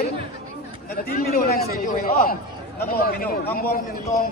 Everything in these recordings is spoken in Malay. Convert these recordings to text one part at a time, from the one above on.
in the team minu nan say you on the law minu ngambong tin tong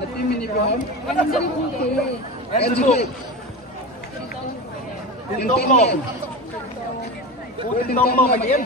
the team mini pon and to tin tong lo tin tong lo again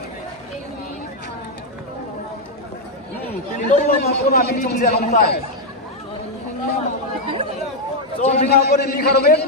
tin tong lo ma ko na bi chung sia long tai so singa ko ni kharben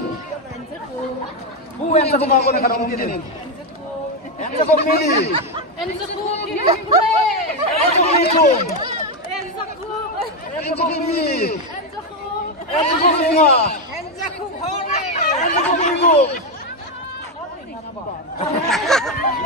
bu en sa ko ma ko na kharong din en sa ko mili en sa ko mi play en sa ko mi chung en sa ko mi en sa ko nga en sa ko hore en sa ko mi go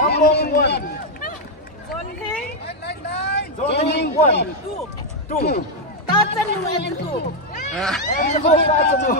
Number 1 Zoning 1 2 Tatanu and 2 and 2 Tatanu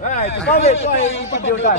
right kami play pagdiutan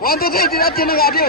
1 2 3 tidak tiada radio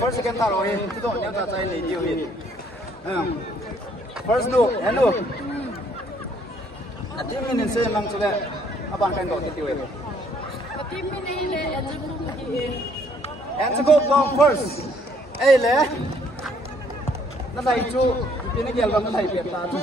first second third rồi chứ tôi nhớ ta chạy lấy nhiều hiện first no and no team mình sẽ làm cho đấy các bạn cần gọi cái tiêu ấy team mình này anh go first ấy lẽ nó thầy chú cái này kiểu nó thầy Việt ta chú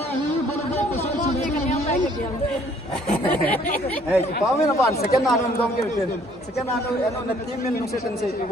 hey có mấy bạn second nào nó không kiểu tiền second nào nó team mình sẽ tên sẽ kiểu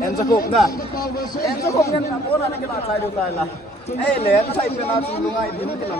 en cukup na en cukup kan apa nak kita cari dulu lah lihat saya pernah sulungai di mana kita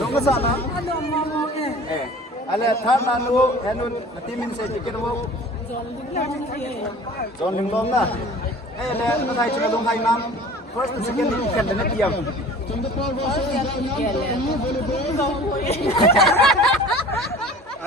nunggu sana ala thar nanu enu timin se tiket wo zon linglong na lihat saya cuma dong hai nam first second kan dengan diam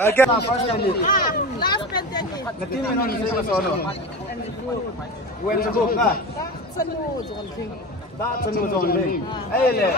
okay first ini last penting nanti minum saya masono wen cukup na senu zon king da senu zon king le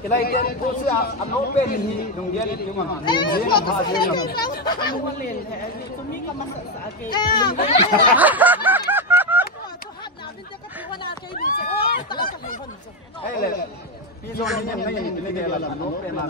cái này cô sẽ ăn nấu bên thì đồng tiền nhưng mà dễ làm pha dễ làm ăn liền thế tôi nghĩ có mà sợ cái là bây giờ mình cái này là nấu bên là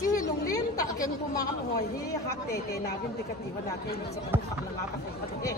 chỉ lùng liên tại cái cô mà ăn hồi thì hạt tê nào bên cái gì mà cái mình sẽ không phạm là lá bạc cái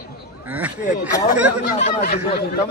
thế cái cháu nên cái nào cái nào dùng rồi thì tấm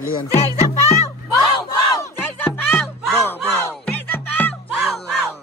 liền chạy ra bao bầu bầu chạy ra bao bầu bầu chạy ra bao bầu bầu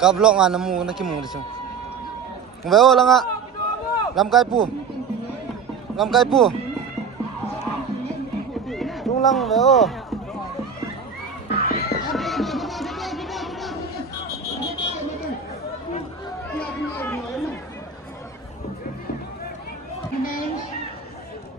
kablok nga namu nakimu disung veo lang nga lam kai pu tung lang veo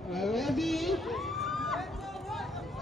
ready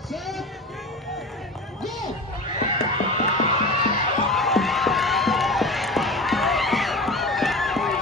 set go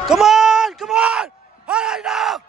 come on hurry now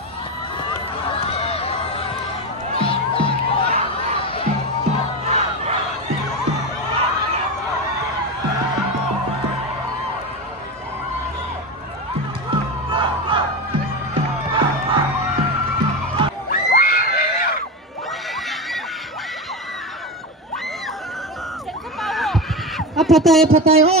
Patay ho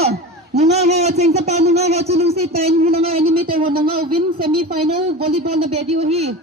nanga ho cheng sa pa nanga ho chulung si pen nanga anime te ho nanga win semi final volleyball na video hi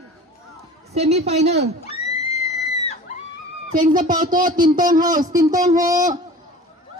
semi final Cheng sa pao to, Tin Tong Ho,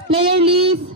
player list.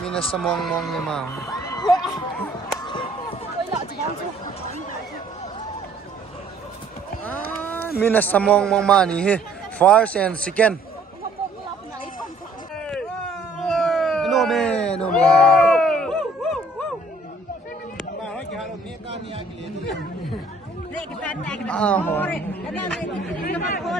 Mina sa mong ni Mang. Mina sa mong mani first and second. No me.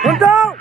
Untung.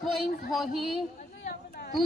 points ho hi tu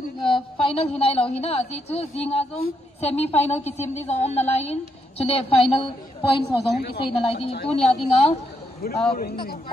final hinai lo hina ji chu jinga jong semi final ki sim di zong na lain chule final points ho jong ki sei na lai di tu nia dinga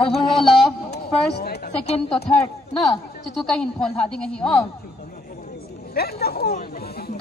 overall of first second to third na chu ka hin phol ha dinga hi o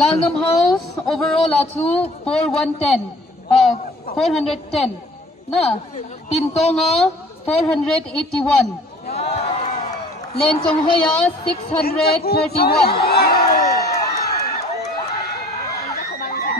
Gangnam House overall are 410 na Tintonga 481 Len Chong Hoya 631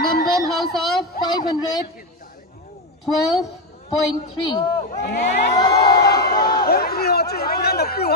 Nambon House of 512.3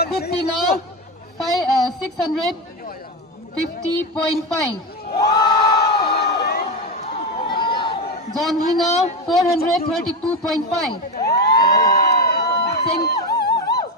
Kupinga 650.5 John Hinga 432.5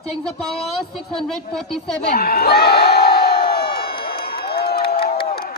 Chengsa Power 647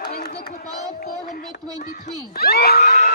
Chengsa Kupa 423